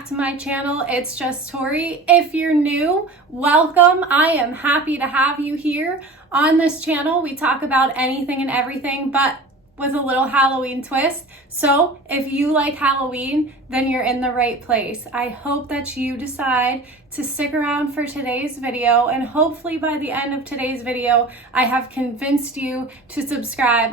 back to my channel. It's just Tori. If you're new, welcome. I am happy to have you here. On this channel, we talk about anything and everything, but with a little Halloween twist. So if you like Halloween, then you're in the right place. I hope that you decide to stick around for today's video, and hopefully by the end of today's video, I have convinced you to subscribe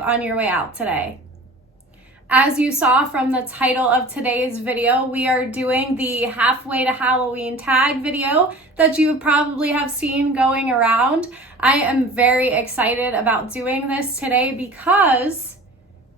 on your way out today. As you saw from the title of today's video, we are doing the halfway to Halloween tag video that you probably have seen going around. I am very excited about doing this today because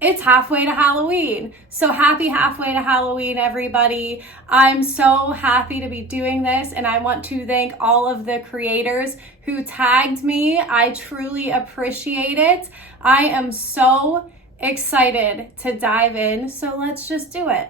it's halfway to Halloween. So happy halfway to Halloween, everybody. I'm so happy to be doing this, and I want to thank all of the creators who tagged me. I truly appreciate it. I am so excited to dive in, so let's just do it.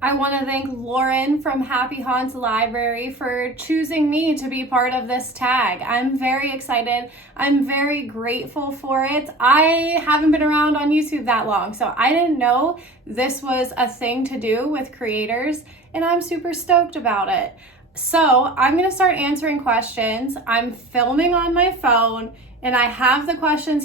I want to thank Lauren from Happy Haunts Library for choosing me to be part of this tag. I'm very excited. I'm very grateful for it. I haven't been around on YouTube that long, so I didn't know this was a thing to do with creators, and I'm super stoked about it. So I'm going to start answering questions. I'm filming on my phone, and I have the questions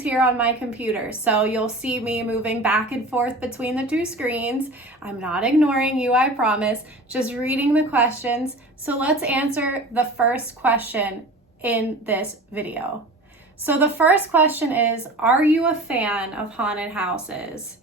here on my computer. So you'll see me moving back and forth between the two screens. I'm not ignoring you, I promise. Just reading the questions. So let's answer the first question in this video. So the first question is, are you a fan of haunted houses?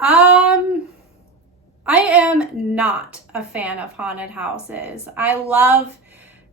I am not a fan of haunted houses. I love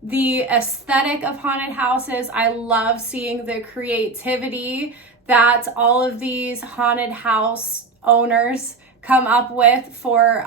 the aesthetic of haunted houses. I love seeing the creativity that all of these haunted house owners come up with for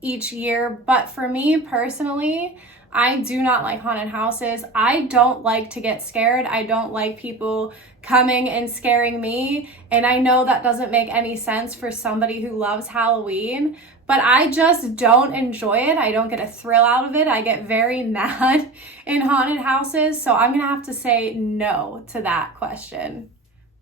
each year. But for me personally, I do not like haunted houses. I don't like to get scared. I don't like people coming and scaring me. And I know that doesn't make any sense for somebody who loves Halloween, but I just don't enjoy it. I don't get a thrill out of it. I get very mad in haunted houses. So I'm gonna have to say no to that question.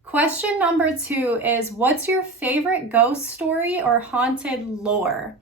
Question number 2 is, what's your favorite ghost story or haunted lore?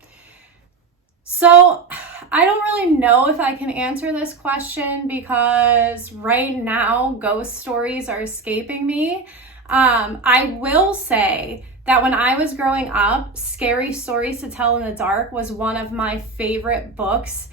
So I don't really know if I can answer this question because right now ghost stories are escaping me. I will say that when I was growing up, Scary Stories to Tell in the Dark was one of my favorite books,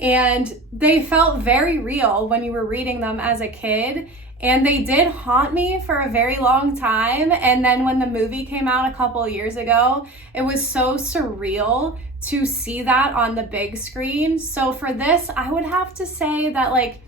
and they felt very real when you were reading them as a kid, and they did haunt me for a very long time. And then when the movie came out a couple years ago, it was so surreal to see that on the big screen. So for this, I would have to say that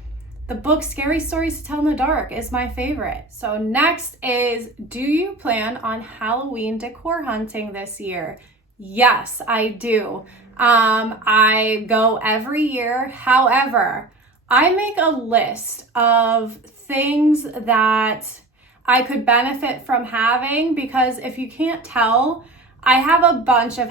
the book Scary Stories to Tell in the Dark is my favorite. So next is, do you plan on Halloween decor hunting this year? Yes, I do. I go every year. However, I make a list of things that I could benefit from having, because if you can't tell, I have a bunch of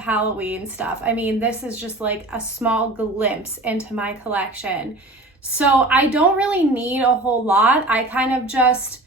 Halloween stuff. I mean, this is just like a small glimpse into my collection. So I don't really need a whole lot. I kind of just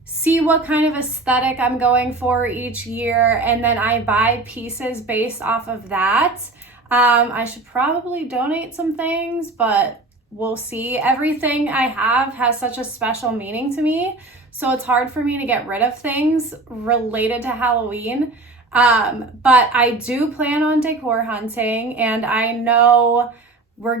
see what kind of aesthetic I'm going for each year, and then I buy pieces based off of that. I should probably donate some things, but we'll see. Everything I have has such a special meaning to me, so it's hard for me to get rid of things related to Halloween. But I do plan on decor hunting, and I know we're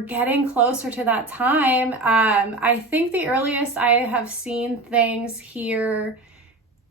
getting closer to that time. I think the earliest I have seen things here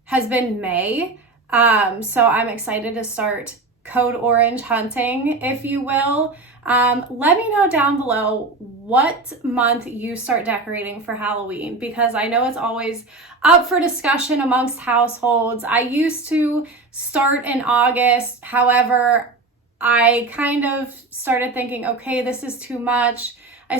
has been May. So I'm excited to start Code Orange hunting, if you will. Let me know down below what month you start decorating for Halloween, because I know it's always up for discussion amongst households. I used to start in August. However, I kind of started thinking, okay, this is too much. I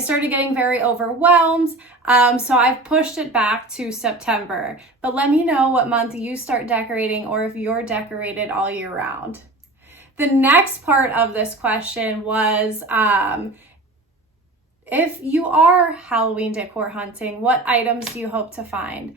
started getting very overwhelmed. So I've pushed it back to September. But let me know what month you start decorating, or if you're decorated all year round. The next part of this question was, if you are Halloween decor hunting, what items do you hope to find?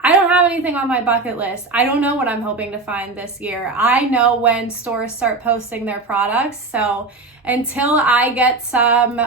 I don't have anything on my bucket list. I don't know what I'm hoping to find this year. I know when stores start posting their products. So until I get some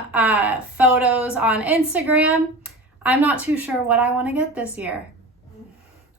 photos on Instagram, I'm not too sure what I want to get this year.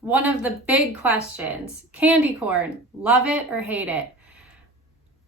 One of the big questions, candy corn, love it or hate it?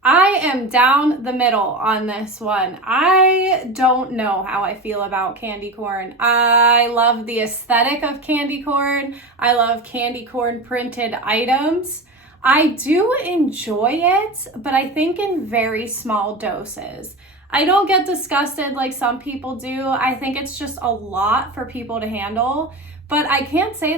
I am down the middle on this one. I don't know how I feel about candy corn. I love the aesthetic of candy corn. I love candy corn printed items. I do enjoy it, but I think in very small doses. I don't get disgusted like some people do. I think it's just a lot for people to handle, but I can't say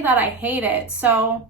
that I hate it. So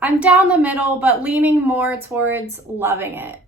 I'm down the middle, but leaning more towards loving it.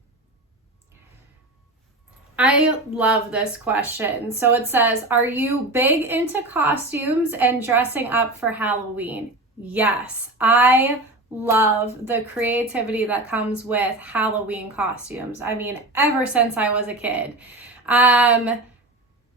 I love this question. So it says, are you big into costumes and dressing up for Halloween? Yes, I love the creativity that comes with Halloween costumes. I mean, ever since I was a kid.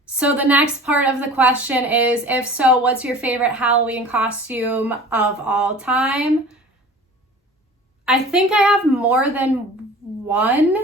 So the next part of the question is, if so, what's your favorite Halloween costume of all time? I think I have more than one.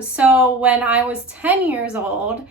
So when I was 10 years old,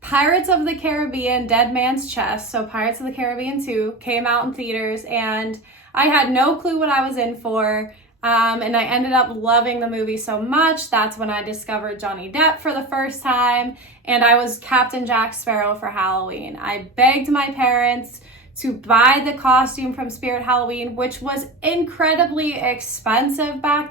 Pirates of the Caribbean, Dead Man's Chest, so Pirates of the Caribbean 2 came out in theaters, and I had no clue what I was in for. And I ended up loving the movie so much. That's when I discovered Johnny Depp for the first time, and I was Captain Jack Sparrow for Halloween. I begged my parents to buy the costume from Spirit Halloween, which was incredibly expensive back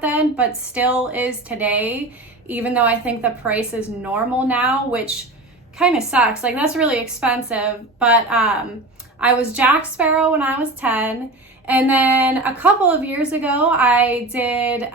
then, but still is today, even though I think the price is normal now, which kind of sucks. Like, that's really expensive. But I was Jack Sparrow when I was 10. And then a couple of years ago, I did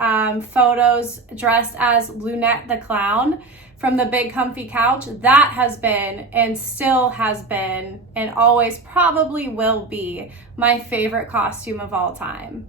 photos dressed as Lunette the Clown from the Big Comfy Couch. That has been, and still has been, and always probably will be, my favorite costume of all time.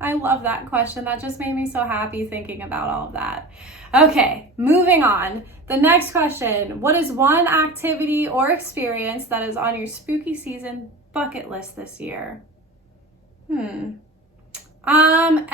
I love that question. That just made me so happy thinking about all of that. Okay, moving on. The next question, what is one activity or experience that is on your spooky season bucket list this year?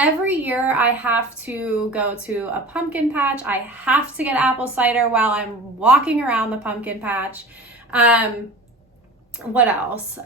Every year I have to go to a pumpkin patch. I have to get apple cider while I'm walking around the pumpkin patch. What else?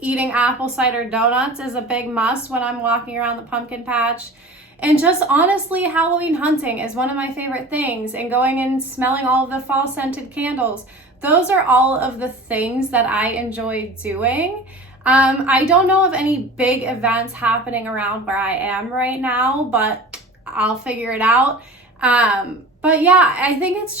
Eating apple cider donuts is a big must when I'm walking around the pumpkin patch. And just honestly, Halloween hunting is one of my favorite things, and going and smelling all of the fall scented candles. Those are all of the things that I enjoy doing. I don't know of any big events happening around where I am right now, but I'll figure it out. But yeah, I think it's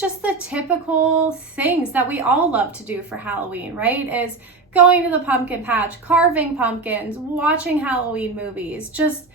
just the typical things that we all love to do for Halloween, right? Is going to the pumpkin patch, carving pumpkins, watching Halloween movies, just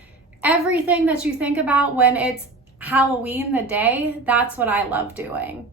everything that you think about when it's Halloween the day. That's what I love doing.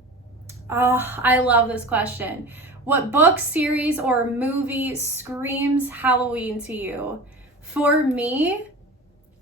Oh, I love this question. What book, series, or movie screams Halloween to you? For me,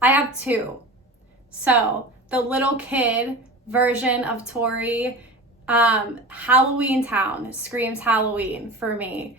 I have two. So the little kid version of Tori, Halloween Town screams Halloween for me.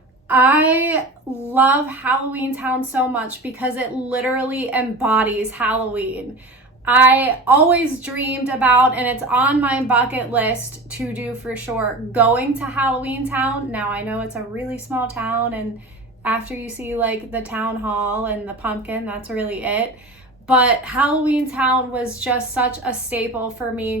I love Halloween Town so much because it literally embodies Halloween. I always dreamed about, and it's on my bucket list to do for sure, going to Halloween Town. Now I know it's a really small town, and after you see like the town hall and the pumpkin, that's really it. But Halloween Town was just such a staple for me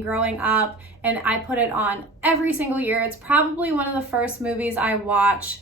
growing up, and I put it on every single year. It's probably one of the first movies I watch.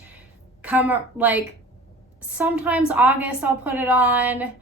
Come like sometimes August I'll put it on.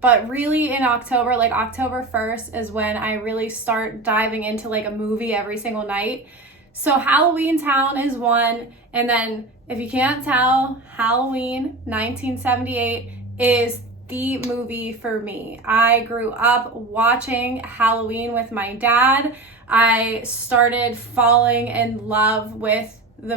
But really in October, like October 1st is when I really start diving into like a movie every single night. So Halloween Town is one. And then if you can't tell, Halloween 1978 is the movie for me. I grew up watching Halloween with my dad. I started falling in love with the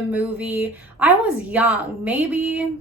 movie. I was young, maybe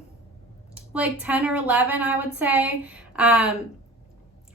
like 10 or 11, I would say,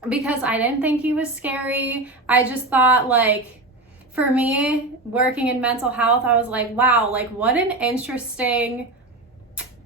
because I didn't think he was scary. I just thought, like, for me, working in mental health, I was like, wow, like what an interesting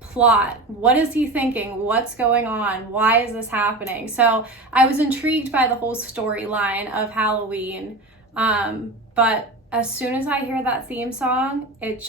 plot. What is he thinking? What's going on? Why is this happening? So I was intrigued by the whole storyline of Halloween. But as soon as I hear that theme song, it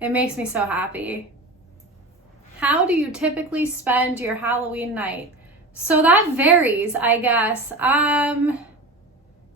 makes me so happy. How do you typically spend your Halloween night? So that varies, I guess.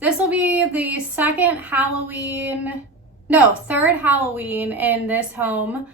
This will be the third Halloween in this home.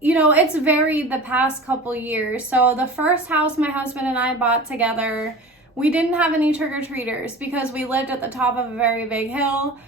It's varied the past couple years. So the first house my husband and I bought together, we didn't have any trick-or-treaters because we lived at the top of a very big hill.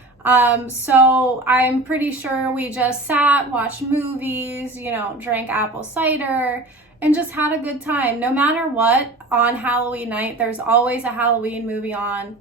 So I'm pretty sure we just sat, watched movies, drank apple cider, and just had a good time. No matter what, on Halloween night, there's always a Halloween movie on.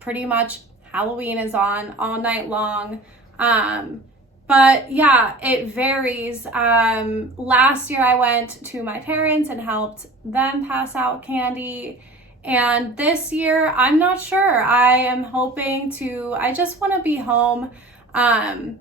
Pretty much Halloween is on all night long. But yeah, it varies. Last year I went to my parents and helped them pass out candy. And this year, I'm not sure. I am hoping I just want to be home. And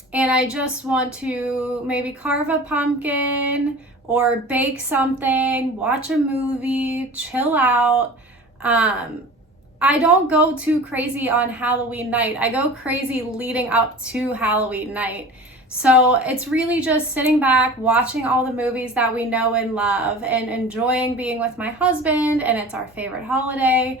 I just want to maybe carve a pumpkin or bake something, watch a movie, chill out. I don't go too crazy on Halloween night. I go crazy leading up to Halloween night. So it's really just sitting back, watching all the movies that we know and love, and enjoying being with my husband, and it's our favorite holiday.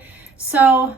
So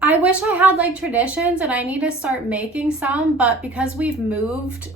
I wish I had traditions, and I need to start making some, but because we've moved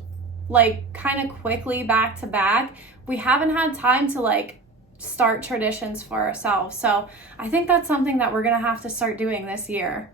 kind of quickly back to back, we haven't had time to start traditions for ourselves. So I think that's something that we're gonna have to start doing this year.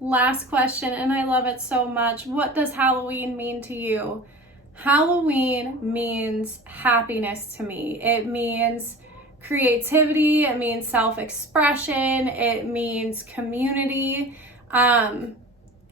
Last question, and I love it so much. What does Halloween mean to you? Halloween means happiness to me. It means creativity. It means self-expression. It means community.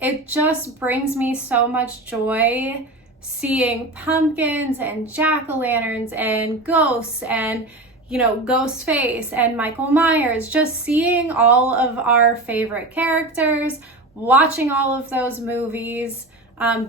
It just brings me so much joy seeing pumpkins and jack-o'-lanterns and ghosts and Ghostface and Michael Myers, just seeing all of our favorite characters, watching all of those movies,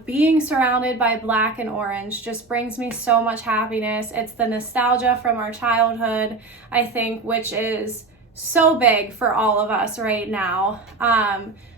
being surrounded by black and orange just brings me so much happiness. It's the nostalgia from our childhood, I think, which is so big for all of us right now.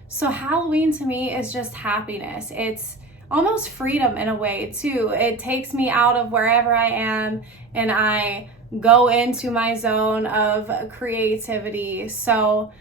So Halloween to me is just happiness. It's almost freedom in a way too. It takes me out of wherever I am and I go into my zone of creativity. So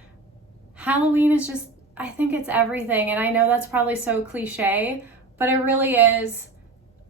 Halloween is just, I think it's everything. And I know that's probably so cliche, but it really is.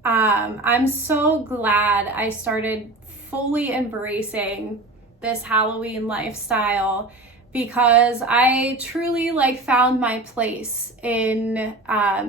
I'm so glad I started fully embracing this Halloween lifestyle because I truly found my place in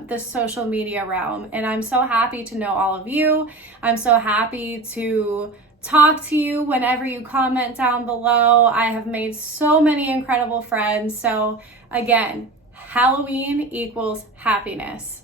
the social media realm. And I'm so happy to know all of you. I'm so happy to talk to you whenever you comment down below. I have made so many incredible friends. So again, Halloween equals happiness.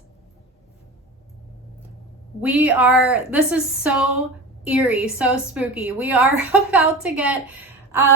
This is so eerie, so spooky. We are about to get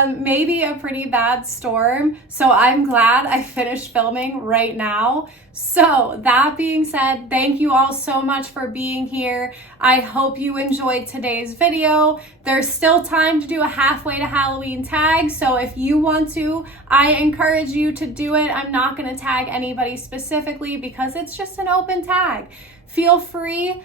maybe a pretty bad storm. So I'm glad I finished filming right now. So that being said, thank you all so much for being here. I hope you enjoyed today's video. There's still time to do a halfway to Halloween tag. So if you want to, I encourage you to do it. I'm not going to tag anybody specifically because it's just an open tag. Feel free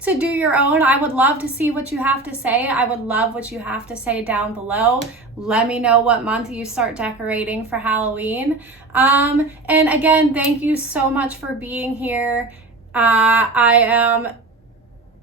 to do your own. I would love to see what you have to say. I would love what you have to say down below. Let me know what month you start decorating for Halloween. And again, thank you so much for being here. I am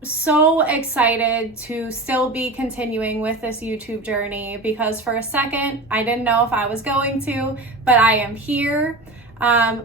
so excited to still be continuing with this YouTube journey because for a second, I didn't know if I was going to, but I am here.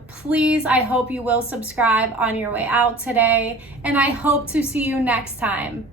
Please, I hope you will subscribe on your way out today, and I hope to see you next time.